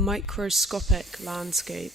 microscopic landscape,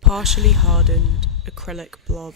partially hardened acrylic blob,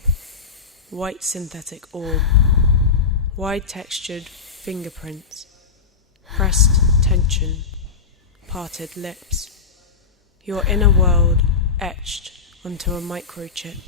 white synthetic orb, wide textured fingerprints, pressed tension, parted lips, your inner world etched onto a microchip,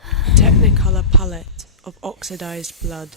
a technicolor palette of oxidized blood,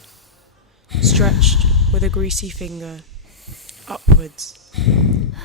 stretched with a greasy finger, upwards,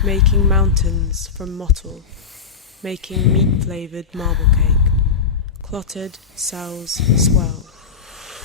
making mountains from mottle, making meat-flavoured marble cake, clotted cells swell,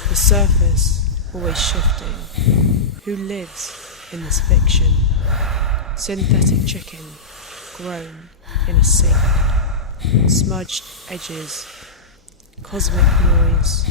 the surface always shifting. Who lives in this fiction? Synthetic chicken, grown in a sink, smudged edges, cosmic noise,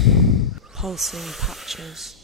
pulsing patches,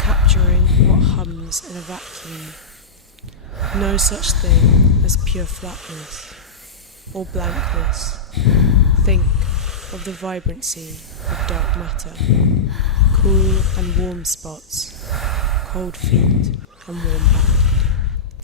capturing what hums in a vacuum. No such thing as pure flatness or blankness. Think of the vibrancy of dark matter, cool and warm spots, cold feet and warm back.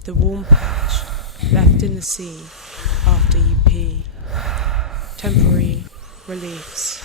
The warm patch left in the sea after you pee. Temporary reliefs.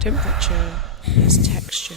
Temperature as texture.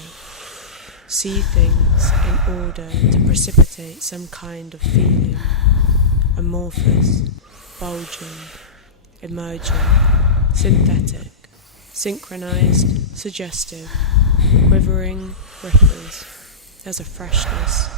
See things in order to precipitate some kind of feeling. Amorphous, bulging, emerging, synthetic, synchronized, suggestive, quivering ripples. There's a freshness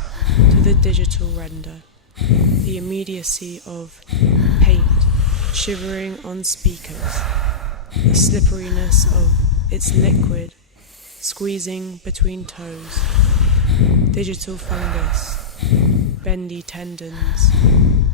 to the digital render, the immediacy of paint shivering on speakers, the slipperiness of its liquid squeezing between toes, digital fungus, bendy tendons,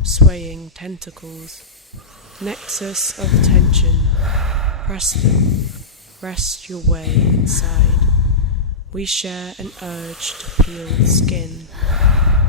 swaying tentacles, nexus of tension, press them, rest your way inside. We share an urge to peel skin,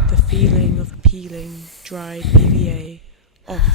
the feeling of peeling dried PVA off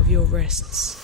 of your wrists,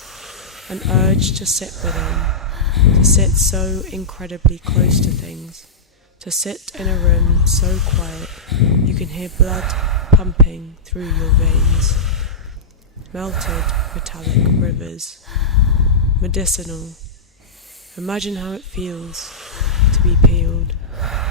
an urge to sit within, to sit so incredibly close to things, to sit in a room so quiet you can hear blood pumping through your veins, melted metallic rivers, medicinal. Imagine how it feels to be peeled.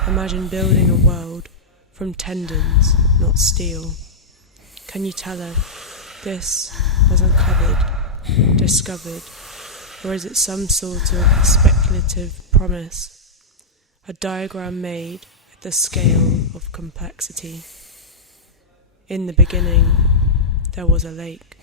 Imagine building a world from tendons, not steel. Can you tell if this was uncovered, discovered, or is it some sort of speculative promise, a diagram made at the scale of complexity? In the beginning, there was a lake,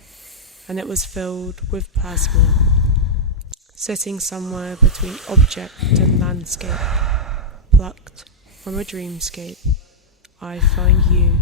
and it was filled with plasma, sitting somewhere between object and landscape, plucked from a dreamscape. I find you,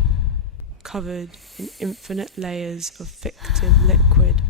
covered in infinite layers of fictive liquid.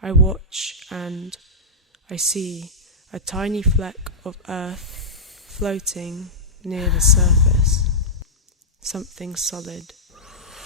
I watch and I see a tiny fleck of earth floating near the surface. Something solid,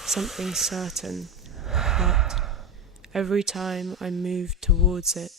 something certain, but every time I move towards it,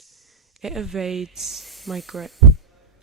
it evades my grip,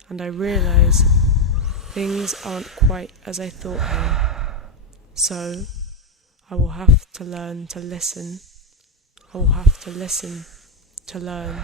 and I realize things aren't quite as I thought they. So, I will have to learn to listen. I will have to listen to learn.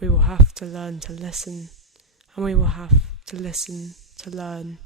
We will have to learn to listen, and we will have to listen to learn.